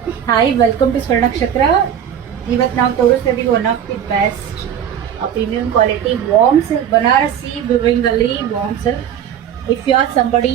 Hi, welcome to Swarnakshatra. ಇವತ್ತು ನಾವು ತೋರಿಸ್ತಾ ಇದೀವಿ one of the best premium quality warm silk Banarasi weaving ಅಲ್ಲಿ warm silk. If you are somebody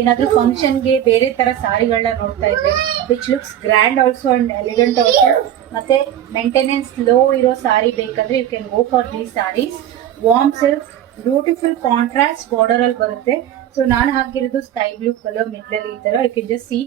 ಏನಾದರೂ ಫಂಕ್ಷನ್ಗೆ ಬೇರೆ ತರ ಸಾರಿಗಳನ್ನ ನೋಡ್ತಾ ಇದ್ರೆ which looks grand also and elegant also, ಮತ್ತೆ ಮೇಂಟೆನೆನ್ಸ್ ಲೋ ಇರೋ ಸಾರಿ ಬೇಕಂದ್ರೆ you can go for these saris. Warm silk beautiful contrast border ಅಲ್ಲಿ ಬರುತ್ತೆ. ಸೊ ನಾನು ಹಾಕಿರೋದು ಸ್ಕೈ ಬ್ಲೂ ಕಲರ್ ಮಿಡ್ಲಲ್ಲಿ ಈ ತರ you can just see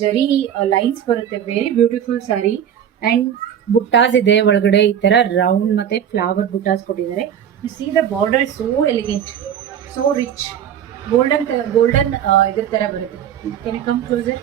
zari lines ಬರುತ್ತೆ. ವೆರಿ ಬ್ಯೂಟಿಫುಲ್ ಸಾರಿ ಅಂಡ್ ಬುಟ್ಟಾಸ್ ಇದೆ ಒಳಗಡೆ, ಈ ತರ ರೌಂಡ್ ಮತ್ತೆ ಫ್ಲವರ್ ಬುಟ್ಟಾಸ್ ಕೊಟ್ಟಿದ್ದಾರೆ. You see the border so elegant, so rich, golden ಇದ್ರ ತರ ಬರುತ್ತೆ. Can you come closer?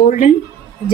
Golden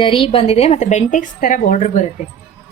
zari ಬಂದಿದೆ ಮತ್ತೆ ಬೆಂಟೆಕ್ಸ್ ತರ ಬಾರ್ಡರ್ ಬರುತ್ತೆ.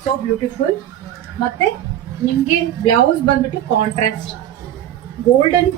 So beautiful. ಮತ್ತೆ ನಿಮ್ಗೆ ಬ್ಲೌಸ್ ಬಂದ್ಬಿಟ್ಟು ಕಾಂಟ್ರಾಸ್ಟ್ ಗೋಲ್ಡನ್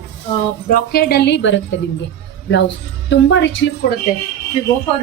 ಬ್ರಾಕೆಡ್ ಅಲ್ಲಿ ಬರುತ್ತೆ. ನಿಮ್ಗೆ ಬ್ಲೌಸ್ ತುಂಬಾ ರಿಚ್ ಲುಕ್ ಕೊಡುತ್ತೆ. ಯು ಗೋ ಫಾರ್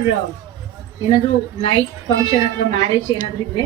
ಏನಾದ್ರು ನೈಟ್ ಫಂಕ್ಷನ್ ಅಥವಾ ಮ್ಯಾರೇಜ್ ಏನಾದ್ರು ಇದ್ರೆ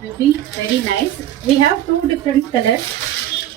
will be very nice. We have 2 different colours,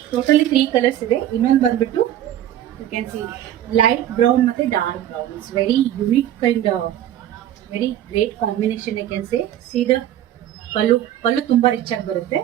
totally 3 colours ಇದೆ. ಇನ್ನೊಂದು ಬಂದ್ಬಿಟ್ಟು you can see light brown ಮತ್ತೆ dark brown. It's very unique and very great combination. I can say see the pallu ತುಂಬಾ rich ಆಗಿ ಬರುತ್ತೆ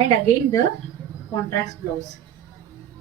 and again the contrast blouse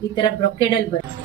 ಈ ತರ brocade ಅಲ್ಲಿ ಬರುತ್ತೆ.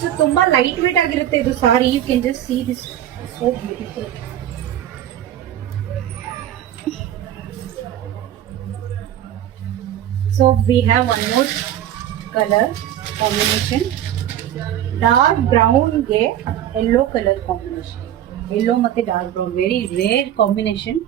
ಸೊ ತುಂಬಾ ಲೈಟ್ ವೇಟ್ ಆಗಿರುತ್ತೆ ಇದು sari. You can just see this so beautiful. So we have one more colour combination, dark ಬ್ರೌನ್ಗೆ ಯೆಲ್ಲೋ ಕಲರ್ ಕಾಂಬಿನೇಷನ್. ಯೆಲ್ಲೋ ಮತ್ತೆ dark brown very rare combination.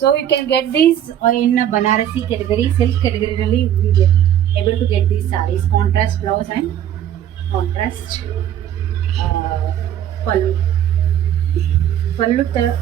So you can get these in Banarasi category, silk category ನಲ್ಲಿ we get able to get these sarees. Contrast blouse and contrast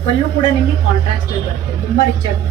ಪಲ್ಲು ಕೂಡ ನಿಮಗೆ contrast ಬರುತ್ತೆ. ತುಂಬಾ rich ಆಗಿ